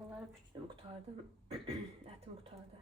Lambaları püçdüm, qutardım. Ətim qutardı.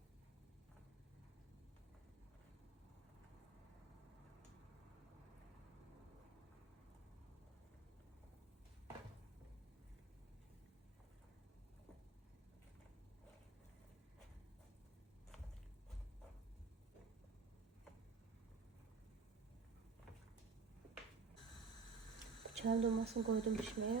Çay dolmasını koydum pişmeye.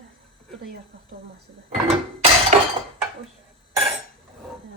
Bu da yarpaq dolmasıdır. Oy.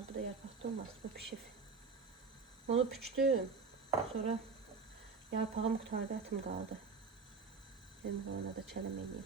Bu da yarpaq dolması. Bu pişir. Bunu püçdüm. Sonra yarpağım qutardı, ətim qaldı. Şimdi ona da çələm edeyim.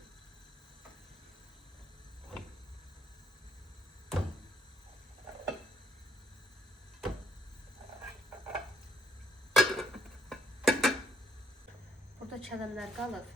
Burada çələmlər qalıb.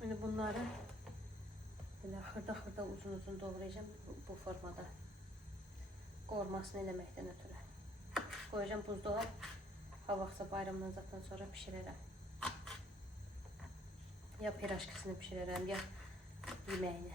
Şimdi bunları böyle xırda uzun doğrayacağım bu formada. Qorumasını eləməkdən ötürü. Koyacağım buzdolab. Ha vaxtsa bayramdan zaten sonra pişirərəm. Ya piraşkasını pişirərəm, ya yeməyini.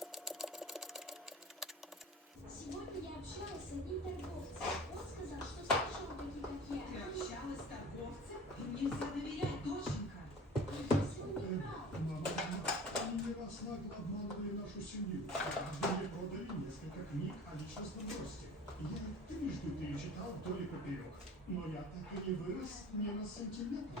Нагло обманули нашу семью. Мне продали несколько книг о личностном росте. Я их трижды перечитал вдоль и поперек. Но я так и не вырос ни на сантиметр.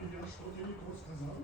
Я что-то не то сказал?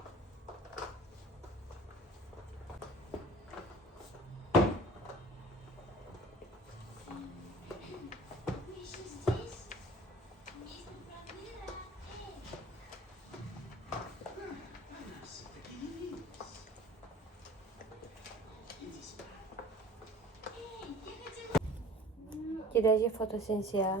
Gedəcək fotosensiya.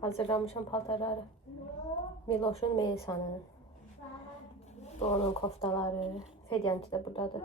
Hazırlamışam paltarları. Miloş'un, Melisa'nın. Doğan'ın koftaları. Fedyanki de buradadır.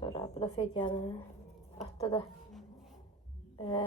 Sonra bu da Fedyanın. Altta da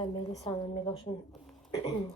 Melisa'nın, Miloş'un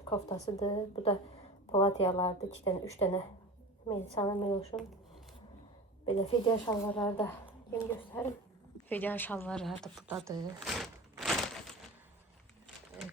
koftasıdır. Bu da Polatyalardır. 2 tane, 3 tane Melisa'nın, Miloş'un. Böyle Fedya şalvarları da göstərim. Fedya şalvarları da buradadır.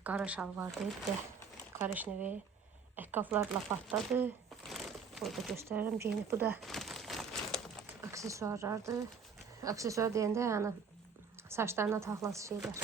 Qara şalvardır, bir də karışnevi əqqaflar lapatdadır. Burada göstərirəm geyinib. Bu da aksesuarlardır. Aksesuar deyəndə yəni saçlarına taxlası şeylər.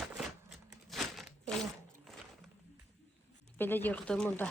Belə yığdım burada.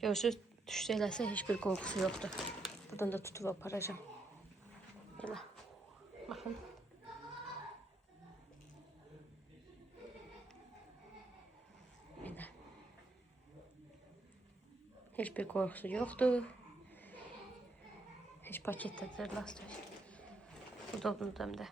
Görürsünüz, düşsə eləsə heç bir qorxusu yoxdur. Buradan da tutub aparacağım. Belə. Baxın. Hiçbir korkusu yoktu. Hiç pakettedir lastik. Burada unuttum da.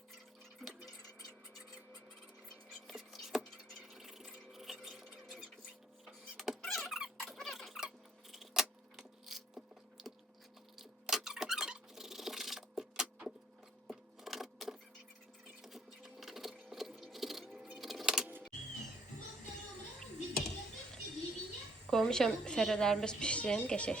Qoymuşam fərələrimiz pişsin, qəşəng.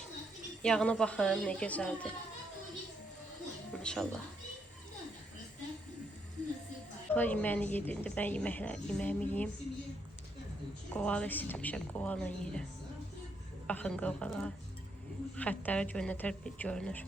Yağına baxın, nə gözəldir. Maşallah. Qoy yeməyini yedi, indi mən yeməyimi yeyim. Qoğalı isitmişəm, qoğalla yeyirəm. Baxın qoğala. Xətləri görünətər bir görünür.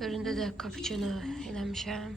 Bölündə də kapuçino eləmişəm.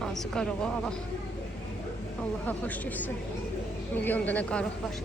Hansı qarığı alaq. Allaha xoş getsin. Milyon dənə qarıq var.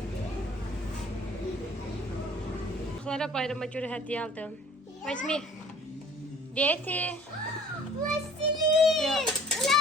Uşaqlara bayrama görə hədiyyə aldım. Возьми. Дети. Пластилин!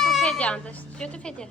Bu Fedyan'dı. Götür Fedya.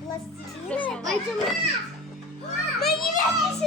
Пластилин? Пойдем. Мы не вернемся!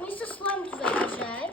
Neyse slime düzeltecek.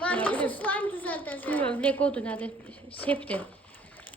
Neyse slime düzeltecek. Bilmiyorum, Lego'du nədir? Sepdir.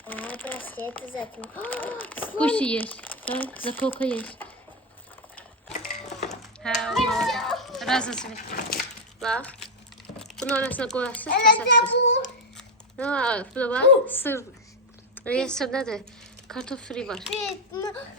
Aa, brazlet düzelttim. Kuş есть. Да, заколка есть. Hə, razısın. Bax. Bunu arasına qoyarsın. Evet ya bu. Ha, bu da var. Sır. Sır nədir? Kartof free var. Evet,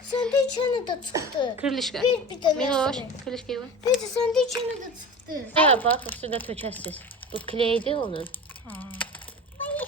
sende içine de çıktı. Krılışka. Bir de Minoş, mesela. krılışka var. Bir de sende içine de çıktı. Ha, bak üstünde tökəsiz. Bu kleydi onun.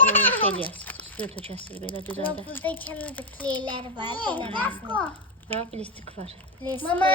Onun şeydi. Üstünde tökəsiz belə Ama düzəldir. burada içine de playler var. Bax, bilistik var. Mama,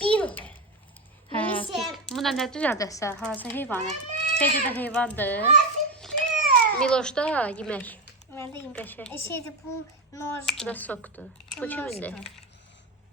bin. Hə, buna nə düzəldəsə, hansı heyvanı? Fecə də heyvandır. Miloş da yemək. Ben deyim. Qəşəng. Şeydi bu Bu nozdu. da sokdu. Bu kimindir?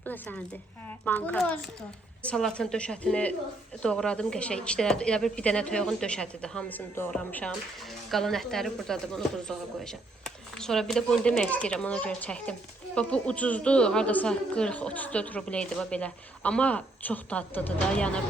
Bu da sənindir. Bu Banka. nozdu. Salatın döşətini doğradım qəşəng. İki dənə, elə bir dənə toyuğun döşətidir. Hamısını doğramışam. Qalan ətləri buradadır. Bunu buzluğa qoyacağam. Sonra bir də bunu demək istəyirəm, ona görə çəkdim. Bu ucuzdur, hardasa 40-34 rubl idi belə. Amma çox dadlıdır da. Yəni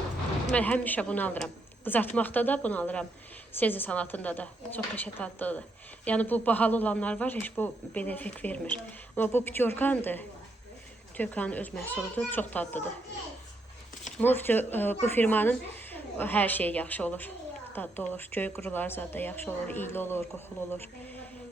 mən həmişə bunu alıram. Qızartmaqda da bunu alıram. Sezgi salatında da çox qəşəng dadlıdır. Yəni bu bahalı olanlar var, heç bu belə effekt vermir. Amma bu Pyorkandır. Pyorkanın öz məhsuludur, çox dadlıdır. Bu firmanın hər şeyi yaxşı olur. Dadlı olur. Göy qurular zaten yaxşı olur, iyili olur, qoxulu olur.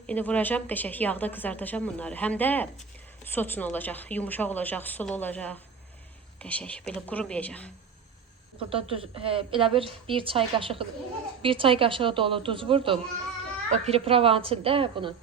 İndi vuracağım, qəşəng yağda qızardacağım bunları. Həm də soçun olacaq, yumuşaq olacaq, sulu olacaq. Qəşəng, belə qurumayacaq. Burada elə bir çay qaşığı dolu duz vurdum. O pripravanın içində bunun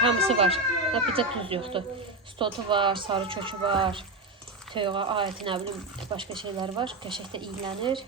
hamısı var. Da bircə duz yoxdur. Stotu var, sarı kökü var. Toyuğa aid nə bilim başqa şeylər var. Qəşəng də iyilənir.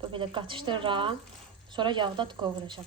Bu belə qatışdırıram. Sonra yağda qovuracağam.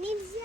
Neyse.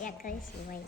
Я красивая.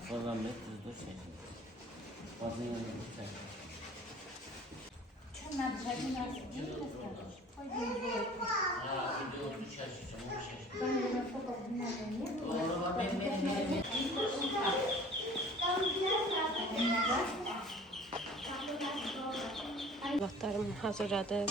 Vatlarımı hazırladım.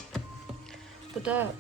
Bu da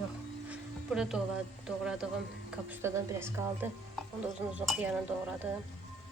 yox. Burada doğradığım kapustadan biraz qaldı. Onu da uzun xiyarla doğradım.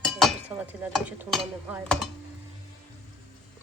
Bir salat elədim ki, turlamayım ayrı.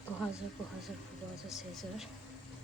Bu hazır, bu hazır, bu hazır Sezar.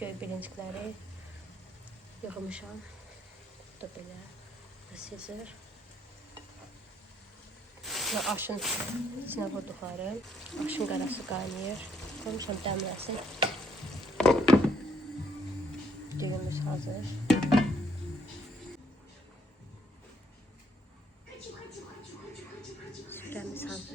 Göy bilincikləri yığmışam. Bu da belə. Bu Sezar. Və aşın içine vurduqları. Aşın qarası qaynayır. Qoymuşam dəmləsin. Düyümüz hazır.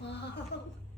Papa.